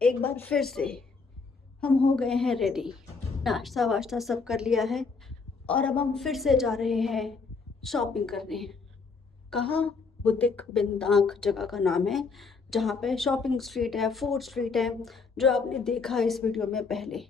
एक बार फिर से हम हो गए हैं रेडी। नाश्ता वाश्ता सब कर लिया है और अब हम फिर से जा रहे हैं शॉपिंग करने। कहाँ? बुतिक बिंदांग जगह का नाम है, जहाँ पे शॉपिंग स्ट्रीट है, फूड स्ट्रीट है, जो आपने देखा इस वीडियो में पहले।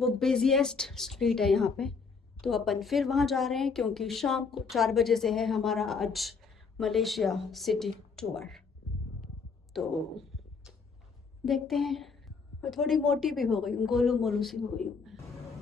वो बिजिएस्ट स्ट्रीट है यहाँ पे। तो अपन फिर वहाँ जा रहे हैं क्योंकि शाम को 4 बजे से है हमारा आज मलेशिया सिटी टूर। तो देखते हैं। मैं थोड़ी मोटी भी हो गई हूँ, गोलू मोलू सी हो गई हूँ।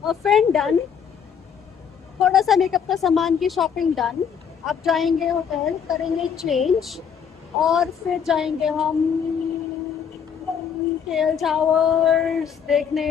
और फ्रेंड डन, थोड़ा सा मेकअप का सामान की शॉपिंग डन। अब जाएंगे होटल, करेंगे चेंज और फिर जाएंगे हम केएल टावर्स देखने।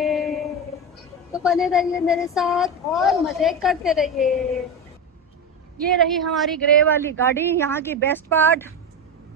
तो बने रहिए मेरे साथ और मजे करते रहिए। ये रही हमारी ग्रे वाली गाड़ी, यहाँ की बेस्ट पार्ट।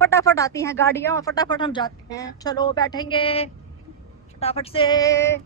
फटाफट आती हैं गाड़ियाँ और फटाफट हम जाते हैं। चलो बैठेंगे फटाफट से।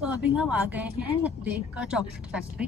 तो अभी हम आ गए हैं देख कर चॉकलेट फैक्ट्री।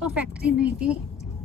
तो फैक्ट्री नहीं थी,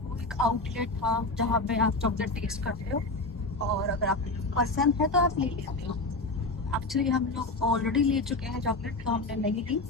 वो एक आउटलेट था जहाँ पे आप चॉकलेट टेस्ट करते हो और अगर आपको पसंद है तो आप ले लेते हो। एक्चुअली हम लोग ऑलरेडी ले चुके हैं चॉकलेट, तो हमने नहीं ली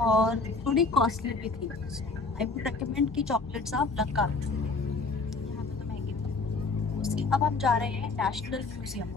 और थोड़ी कॉस्टली भी थी। आई वुड रिकमेंड कि चॉकलेट्स आप लंका यहाँ पे तो महंगी थी। उसके अब हम जा रहे हैं नेशनल म्यूजियम।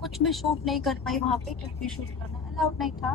कुछ मैं शूट नहीं कर पाई वहाँ पे क्योंकि शूट करना अलाउड नहीं था,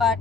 बट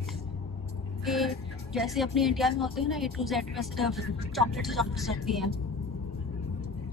कि जैसे अपनी इंडिया में होते हैं ना A to Z में सिर्फ चॉकलेट्स रखती हैं,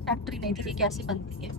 फैक्ट्री नहीं थी कि कैसे बनती है।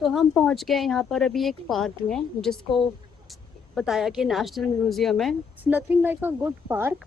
तो हम पहुंच गए यहाँ पर। अभी एक पार्क में जिसको बताया कि नेशनल म्यूजियम है। Nothing like a good park.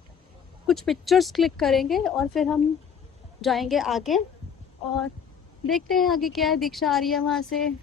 कुछ पिक्चर्स क्लिक करेंगे और फिर हम जाएंगे आगे और देखते हैं आगे क्या है। दीक्षा आ रही है वहाँ से and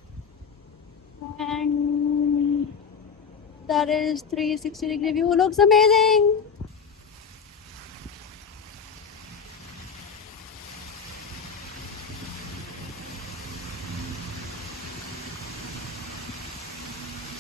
that is 360 degree view, looks amazing.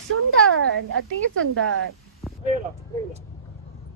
सुंदर, अति सुंदर।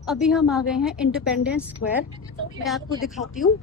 अभी हम आ गए हैं इंडिपेंडेंस स्क्वायर। मैं आपको दिखाती हूँ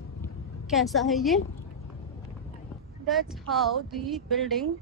कैसा है ये। That's how the building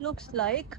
looks like.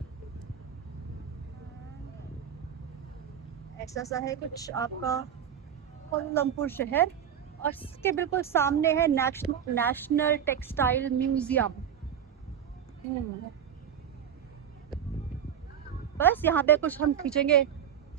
ऐसा सा है कुछ आपका कोलमपुर शहर और इसके बिल्कुल सामने है नेशनल टेक्सटाइल म्यूजियम। बस यहाँ पे कुछ हम खींचेंगे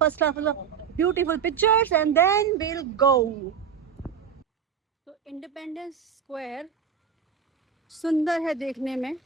first class beautiful pictures and then will go. तो इंडिपेंडेंस स्क्वायर सुंदर है देखने में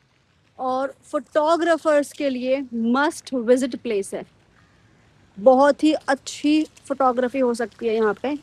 और फोटोग्राफर्स के लिए मस्ट विजिट प्लेस है। बहुत ही अच्छी फोटोग्राफी हो सकती है यहाँ पे।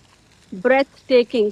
Breathtaking,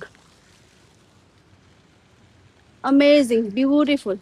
amazing, beautiful.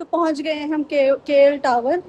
तो पहुंच गए हैं हम केएल टावर।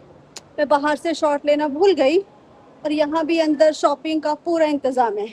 मैं बाहर से शॉट लेना भूल गई और यहाँ भी अंदर शॉपिंग का पूरा इंतजाम है।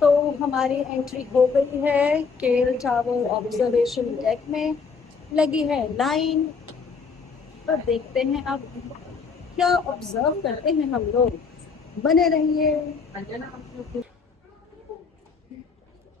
तो हमारी एंट्री हो गई है केएल टावर ऑब्जर्वेशन डेक में। लगी है लाइन, तो देखते हैं अब क्या ऑब्जर्व करते हैं हम लोग। बने रहिए।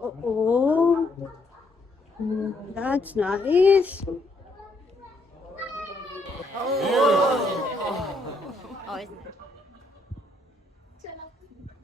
ओह, that's nice.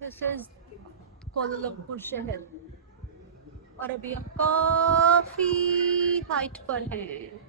दिस इज कोलमपुर शहर और अभी हम काफी हाइट पर हैं।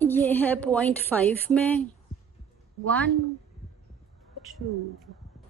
ये है .5 में 1 2।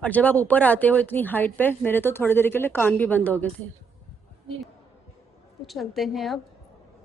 और जब आप ऊपर आते हो इतनी हाइट पे, मेरे तो थोड़ी देर के लिए कान भी बंद हो गए थे। तो चलते हैं अब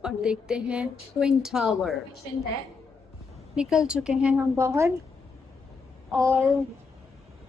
और देखते हैं ट्विन टावर। निकल चुके हैं हम बाहर और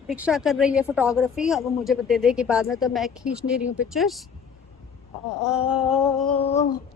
दीक्षा कर रही है फोटोग्राफी। अब वो मुझे दे देगी बाद में, तो मैं खींच नहीं रही हूँ पिक्चर्स।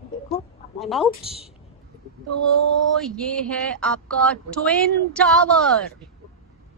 देखो, आई एम आउट। तो ये है आपका ट्विन टावर।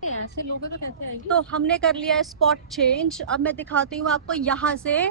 ऐसे लोगों तो कैसे आएगी। तो हमने कर लिया है स्पॉट चेंज। अब मैं दिखाती हूँ आपको यहाँ से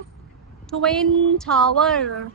ट्विन टावर।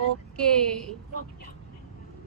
ओके,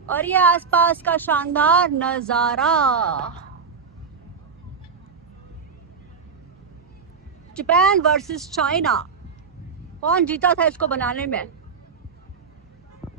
और ये आसपास का शानदार नजारा। जापान वर्सेस चाइना, कौन जीता था इसको बनाने में?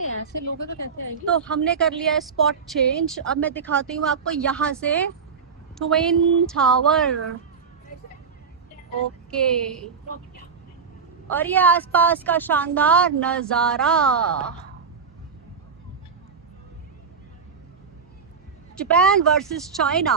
ऐसे लोगों तो कैसे आएगी। तो हमने कर लिया है स्पॉट चेंज। अब मैं दिखाती हूँ आपको यहाँ से ट्विन टावर। ओके, और ये आसपास का शानदार नजारा। जापान वर्सेस चाइना,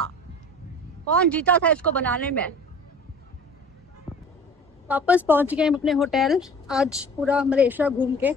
कौन जीता था इसको बनाने में? वापस पहुंच गए हम अपने होटल, आज पूरा मलेशिया घूम के।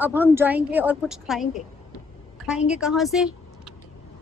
अब हम जाएंगे और कुछ खाएंगे। खाएंगे कहाँ से?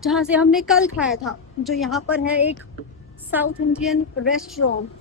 जहाँ से हमने कल खाया था, जो यहाँ पर है एक साउथ इंडियन रेस्टोरेंट।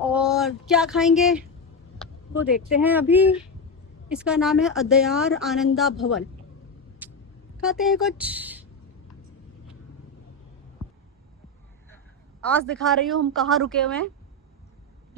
और क्या खाएंगे वो देखते हैं अभी। इसका नाम है अदयार आनंदा भवन। खाते हैं कुछ। आज दिखा रही हूँ हम कहाँ रुके हुए हैं।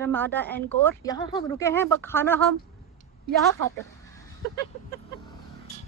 रमादा एनकोर, यहाँ हम रुके हैं, खाना हम यहाँ खाते हैं।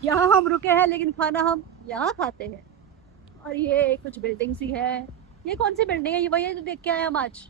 यहाँ हम रुके हैं लेकिन खाना हम यहाँ खाते हैं। और ये कुछ बिल्डिंग सी है। ये कौन सी बिल्डिंग है? ये वही है जो देख के आए हम आज।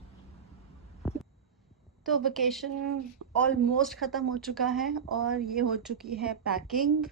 तो वेकेशन ऑलमोस्ट ख़त्म हो चुका है और ये हो चुकी है पैकिंग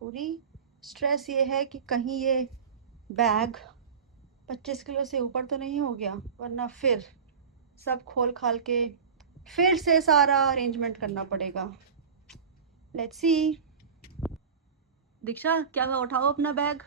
पूरी। स्ट्रेस ये है कि कहीं ये बैग 25 किलो से ऊपर तो नहीं हो गया, वरना फिर सब खोल खाल के फिर से सारा अरेंजमेंट करना पड़ेगा। Let's see. दीक्षा, क्या मैं उठाऊं अपना बैग?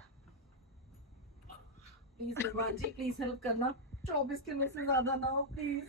प्लीज भगवान जी, प्लीज हेल्प करना। 24 किलो से ज्यादा ना हो प्लीज।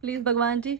प्लीज भगवान जी,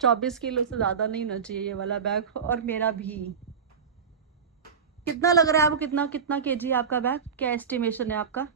24 किलो से ज़्यादा नहीं होना चाहिए ये वाला बैग, और मेरा भी। कितना लग रहा है आपको? कितना कितना केजी है आपका बैग? क्या एस्टिमेशन है आपका?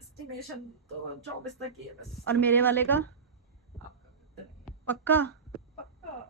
एस्टिमेशन तो 24 तक ही है बस। और मेरे वाले का? पक्का? पक्का।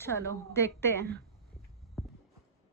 चलो देखते हैं।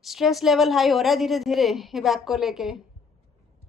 स्ट्रेस लेवल हाई हो रहा है धीरे धीरे ये बैग को लेके।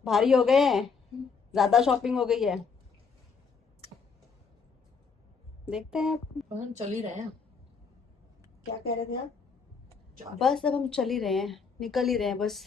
भारी हो गए हैं, ज़्यादा शॉपिंग हो गई है। देखते हैं अब। हम चल ही रहे हैं। क्या कह रहे थे आप? बस अब हम चल ही रहे हैं, निकल ही रहे हैं बस।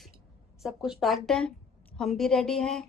सब कुछ पैक्ड है, हम भी रेडी हैं,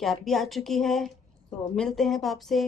कैब भी आ चुकी है। तो मिलते हैं अब आपसे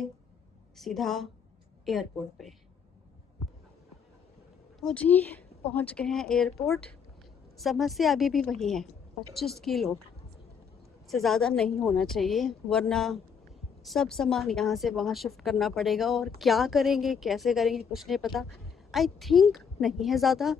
सीधा एयरपोर्ट पे। तो जी पहुंच गए हैं एयरपोर्ट। समस्या अभी भी वही है, 25 किलो से ज़्यादा नहीं होना चाहिए, वरना सब सामान यहाँ से वहाँ शिफ्ट करना पड़ेगा। और क्या करेंगे कैसे करेंगे कुछ नहीं पता। आई थिंक नहीं है ज़्यादा,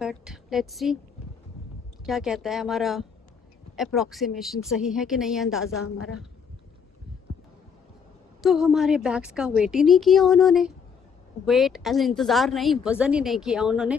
बट लेट्स सी क्या कहता है हमारा अप्रॉक्सीमेशन, सही है कि नहीं है अंदाज़ा हमारा। तो हमारे बैग्स का वेट ही नहीं किया उन्होंने। वेट एज इंतज़ार नहीं, वज़न ही नहीं किया उन्होंने।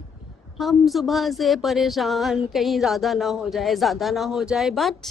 हम सुबह से परेशान, कहीं ज़्यादा ना हो जाए, ज़्यादा ना हो जाए, but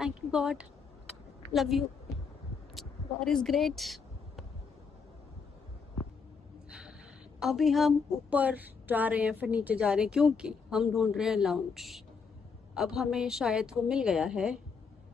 thank you God, love you, God is great. अभी हम ऊपर जा रहे हैं, फिर नीचे जा रहे हैं, क्योंकि हम ढूंढ रहे हैं लाउंज। अब हमें शायद वो मिल गया है।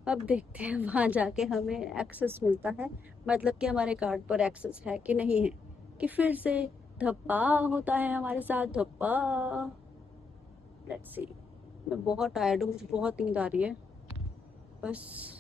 अब देखते हैं वहाँ जाके हमें एक्सेस मिलता है, मतलब कि हमारे कार्ड पर एक्सेस है कि नहीं है, कि फिर से धब्बा होता है हमारे साथ, धब्बा। Let's see. मैं बहुत टायर्ड हूँ, मुझे बहुत नींद आ रही है बस।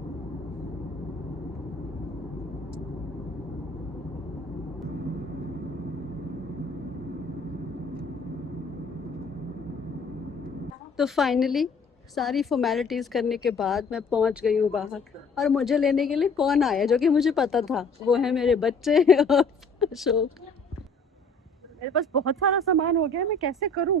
तो फाइनली सारी फॉर्मेलिटीज़ करने के बाद मैं पहुंच गई हूँ बाहर। और मुझे लेने के लिए कौन आया, जो कि मुझे पता था, वो है मेरे बच्चे और अशोक। मेरे पास बहुत सारा सामान हो गया, मैं कैसे करूँ?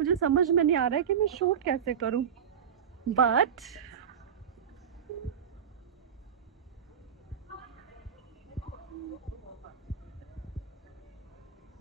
मुझे समझ में नहीं आ रहा है कि मैं शूट कैसे करूँ, बट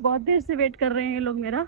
बहुत देर से वेट कर रहे हैं ये लोग मेरा।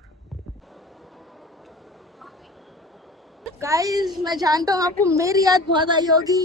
गाइस मैं जानता हूँ आपको मेरी याद बहुत आई होगी,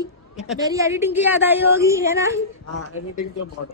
मेरी एडिटिंग की याद आई होगी, है ना? हाँ एडिटिंग तो बहुत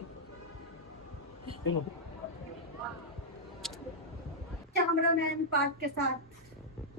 कैमरामैन पार्ट के साथ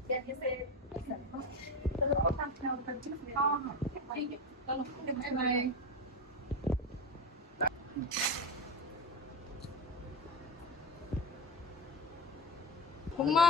जैसे से बाय। मम्मा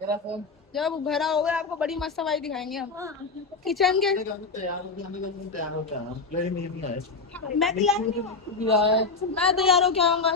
मेरा फोन जब घर आओगे आपको बड़ी मस्त सफाई दिखाएंगे हम किचन के। तैयार हो जाने का तुम तैयार हो क्या प्ले नहीं है मैं तैयार नहीं हूँ, मैं तैयार हो क्या आऊंगा?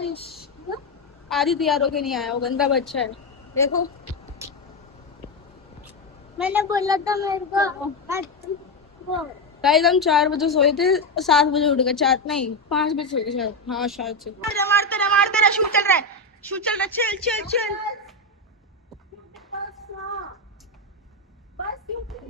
आधी तैयार होके नहीं आया, वो गंदा बच्चा है। देखो मैंने बोला था मेरे को गाइस हम 4 बजे सोए थे, 7 बजे उठ गए। 4 नहीं 5 बजे सोए थे शायद, हाँ शायद से। मारते रहे, शूट चल रहा है, शूट चल रहा है, चल चल चल।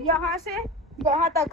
यहाँ से वहां तक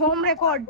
होम रिकॉर्ड।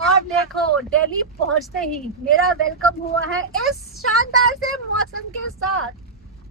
और देखो दिल्ली पहुंचते ही मेरा वेलकम हुआ है इस शानदार से मौसम के साथ,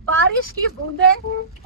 बारिश की बूंदें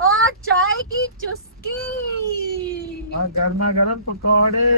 और चाय की चुस्की। गर्मा गर्म पकौड़े